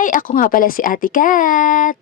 Hi! Ako nga pala si Ate Kat.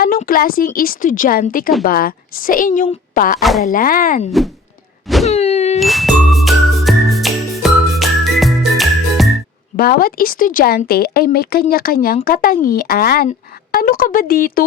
Anong klaseng estudyante ka ba sa inyong paaralan? Bawat estudyante ay may kanya-kanyang katangian. Ano ka ba dito?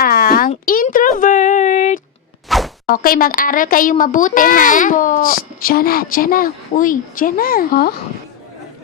Ang introvert! Okay, mag-aral kayong mabuti, ha? Diyan na. Uy, diyan na. Ha?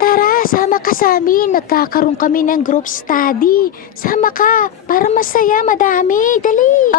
Tara, sama ka sa amin. Nagkakaroon kami ng group study. Sama ka, para masaya, madami. Dali.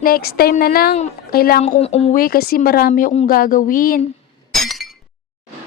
Next time na lang. Kailangan kong umuwi kasi marami akong gagawin.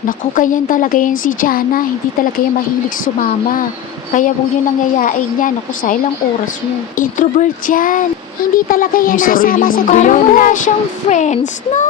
Naku, ganyan talaga yan si Jana. Hindi talaga yan mahilig sumama. Kaya huwag nyo nangyayain yan. Naku, sa ilang oras nyo. Introvert yan. Hindi talaga yan May sarili nasama sa mundo group. yan. Wala siyang friends, no?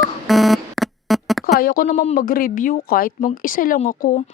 Kaya ko naman mag-review kahit mag-isa lang ako.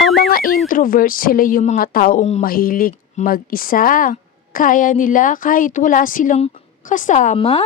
Ang mga introverts, sila yung mga taong mahilig mag-isa. Kaya nila kahit wala silang kasama.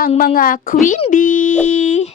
Ang mga queen bee.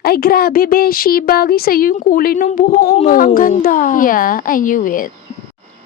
Ay grabe, Beshi. Bagay sa'yo yung kulay ng buhok mo. Ang ganda. Yeah, I knew it.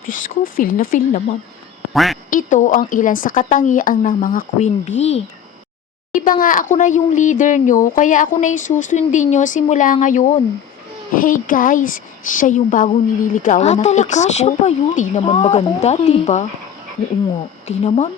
Diyos ko, feel naman. Ito ang ilan sa katangian ng mga queen bee. Iba nga ako na yung leader nyo, kaya ako na yung susundin nyo simula ngayon. Hey guys, siya yung bagong nililigawan ng ex ko. Siya pa yun? Di naman maganda, okay. diba? Oo nga, di naman.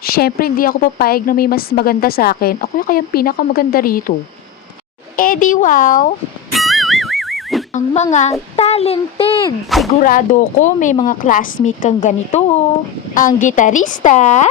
Siyempre, hindi ako papayag na may mas maganda sa akin. Ako yung kayang pinakamaganda rito. Eh di wow! Ang mga talented. Sigurado ko may mga classmate kang ganito. Ang gitarista.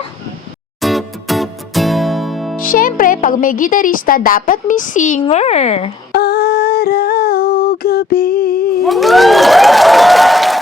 Siyempre, pag may gitarista, dapat may singer. Araw, gabi.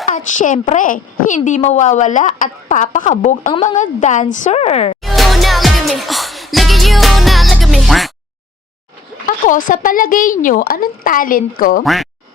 At siyempre, hindi mawawala at papakabog ang mga dancer. Ako, sa palagay nyo, anong talent ko?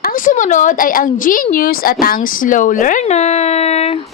Ang sumunod ay ang genius at ang slow learner.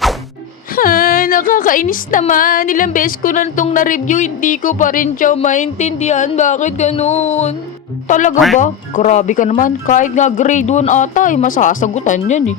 Ay, nakakainis naman. Ilang beses ko na itong na-review, hindi ko pa rin siya maintindihan. Bakit ganun? Talaga ba? Grabe ka naman. Kahit nga grade 1 ata, ay masasagutan yan eh.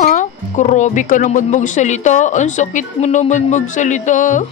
Ha? Grabe ka naman magsalita. Ang sakit mo naman magsalita.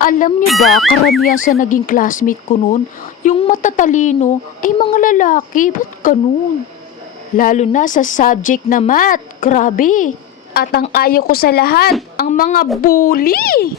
Alam niyo ba, karamihan sa naging classmate ko noon, yung matatalino ay mga lalaki. Ba't ganun? Lalo na sa subject na math. Grabe. At ang ayaw ko sa lahat, ang mga bully.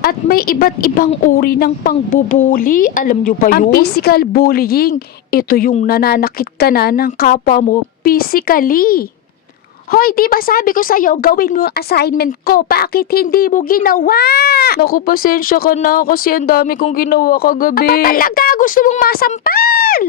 At may iba't ibang uri ng pangbubuli. Alam niyo ba yun? Ang physical bullying, ito yung nananakit ka na ng kapwa mo physically. Hoy, di ba sabi ko sa'yo, gawin mo yung assignment ko. Bakit hindi mo ginawa? Naku, pasensya ka na kasi ang dami kong ginawa kagabi. Aba talaga, gusto mong masampal!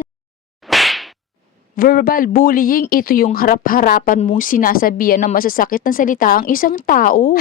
Verbal bullying, ito yung harap-harapan mong sinasabihan ng masasakit na salita ang isang tao.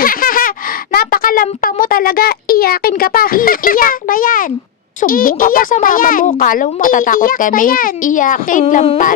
Napakalamba mo talaga. Iyakin ka pa. Iyak na yan. Sumbong ka pa sa mama mo. Kala mo matatakot Iiyak kami. na yan. Iyakin, lampa.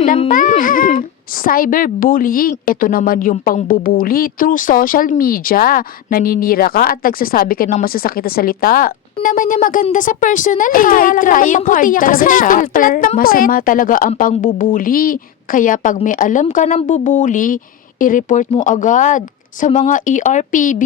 Cyberbullying, ito naman yung pangbubuli through social media. Naninira ka at nagsasabi ka ng masasakit na salita. Naman niya maganda sa personal. Trying hard talaga siya. Masama talaga ang pangbubuli. Kaya pag may alam ka ng bubuli, i-report mo agad sa mga ERPB.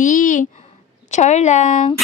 Char lang.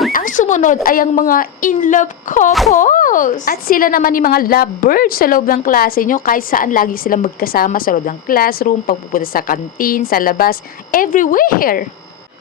Ang sumunod ay ang mga in-love couples. At sila naman yung mga lovebirds sa loob ng klase nyo. Kahit saan lagi sila magkasama sa loob ng classroom, pagpupunta sa kantin, sa labas, everywhere.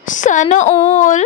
Sana all.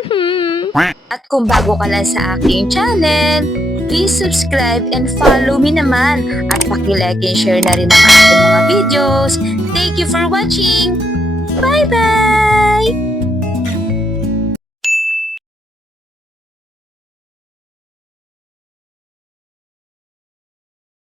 At kung bago ka lang sa aking channel, please subscribe and follow me naman. At paki-like and share na rin ang aking mga videos. Thank you for watching. Bye-bye!